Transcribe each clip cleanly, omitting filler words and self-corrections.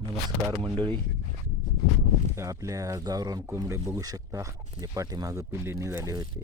नमस्कार मंडळी. हे आपल्या गावरान कोंबडे बघू शकता, जे पाठीमागं पिल्ले निघाले होते.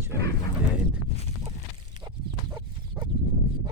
4 कोंबडे आहेत.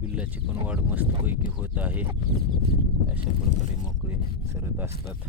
पिल्लाची पण वाढ मस्तपैकी होत आहे. अशा प्रकारे मोकळे चरत असतात.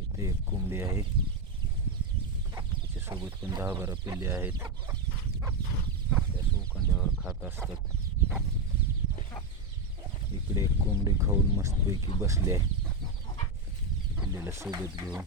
इथे एक कोंबडी आहे, त्याच्यासोबत पण 10-12 पिल्ले आहेत. त्या उखंड्यावर खात असतात. इकडे एक कोंबडी खाऊन मस्तपैकी बसली आहे, पिल्लेला सोबत घेऊन.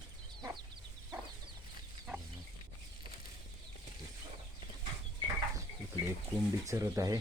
इकडे एक कोंबडी चरत आहे.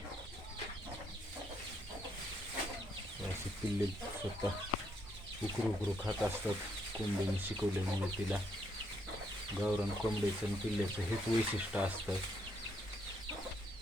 अशी पिल्ले स्वतः उकरू खात असतात. कोंबडीने शिकवल्यामुळे तिला गावरान कोंबडीचं आणि पिल्ल्याचं हेच वैशिष्ट्य असतं.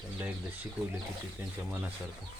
त्यांना एकदा शिकवलं की ते त्यांच्या मनासारखं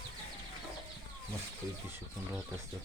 मस्तपैकी शिकून राहत असतात.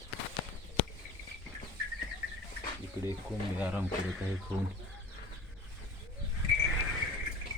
इकडे एक कोंबडी आराम करत आहे खाऊन.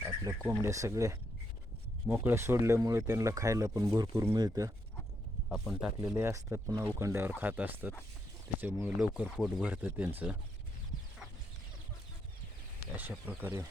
आपल्या कोंबड्या सगळ्या मोकळ्या सोडल्यामुळे त्यांना खायला पण भरपूर मिळतं. आपण टाकलेले असतात, पुन्हा उखंड्यावर खात असतात, त्याच्यामुळे लवकर पोट भरतं त्यांचं. अशा प्रकारे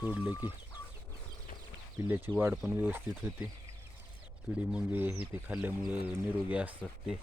सोडले की पिल्ल्याची वाढ पण व्यवस्थित होते. किडी मुंगी हे ते खाल्ल्यामुळे निरोगी असतात. ते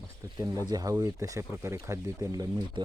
मस्त त्यांना जे हवं आहे तशा प्रकारे खाद्य त्यांना मिळतं.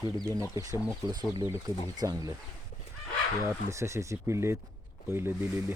फीड देण्यापेक्षा मोकळं सोडलेलं कधीही चांगलं. हे आपले सश्याची पिल्ले आहेत. पहिले दिलेले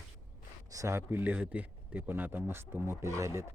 6 पिल्ले होते, ते पण आता मस्त मोठे झालेत.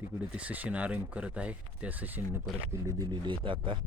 तिकडे ते सशीन आराम करत आहे. त्या सशीनने परत पिल्ले दिलेली आहेत आता,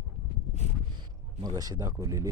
मग असे दाखवलेले.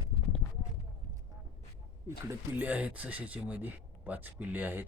इकडे पिल्ले आहेत सश्याचे मध्ये 5 पिल्ले आहेत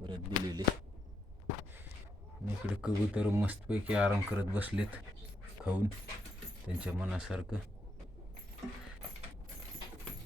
परत दिलेले. इकडे कबूतर मस्तपैकी आराम करत बसलेत खाऊन त्यांच्या मनासारखं.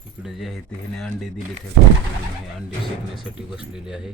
इकडे जे आहे ते ह्याने अंडे दिले, हे अंडे शिकण्यासाठी बसलेले आहे.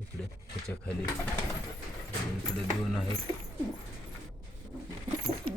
इकडे त्याच्या खाली इकडे 2 आहेत.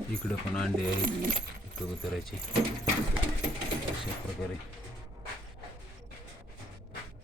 इकडे पण अंडे आहेत कबुतराचे. अशा प्रकारे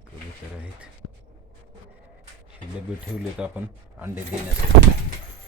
कबूतर आहेत. हे डबे ठेवलेत आपण अंडे देण्यासाठी.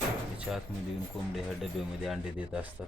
त्याच्या आतमध्ये येऊन कोंबडे ह्या डब्यामध्ये अंडे देत असतात.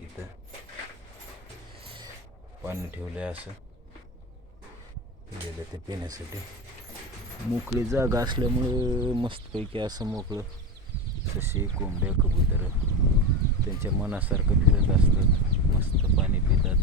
इथं पाणी ठेवलंय असं दिलेलं ते पिण्यासाठी. मोकळी जागा असल्यामुळं मस्तपैकी असं मोकळं ससे, कोंबड्या, कबूतर त्यांच्या मनासारखं फिरत असतात. मस्त पाणी पितात,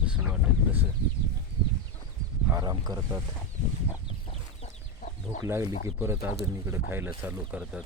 जसं वाटेल तसं आराम करतात. भूक लागली की परत अजून इकडे खायला चालू करतात.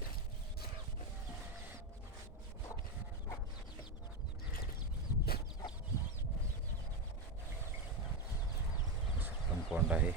कंपाऊंड आहे.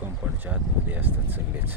कंपाऊंडच्या आतमध्ये असतात सगळेच.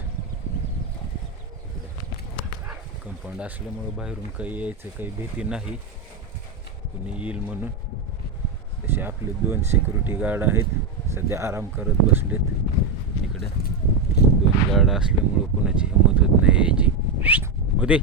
कंपाऊंड असल्यामुळं बाहेरून काही यायचं काही भीती नाही, कुणी येईल म्हणून. तसे आपले 2 सिक्युरिटी गार्ड आहेत, सध्या आराम करत बसलेत. इकडं 2 गार्ड असल्यामुळं कुणाची हिंमत होत नाही यायची. होते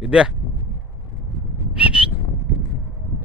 विद्या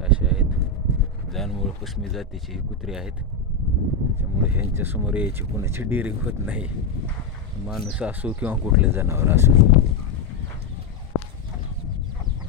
असे आहेत. जानवळ पश्मी जातीची कुत्री आहेत, त्यामुळे ह्यांच्यासमोर यायची कुणाची डिरिंग होत नाही, माणूस असो किंवा कुठलं जनावर असो.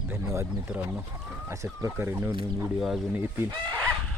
धन्यवाद मित्रांनो. अशाच प्रकारे नवनवीन व्हिडिओ अजून येतील.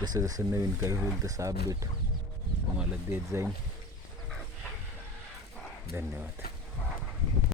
जसं जसं नवीन काही होईल तसं अपडेट तुम्हाला देत जाईन. धन्यवाद.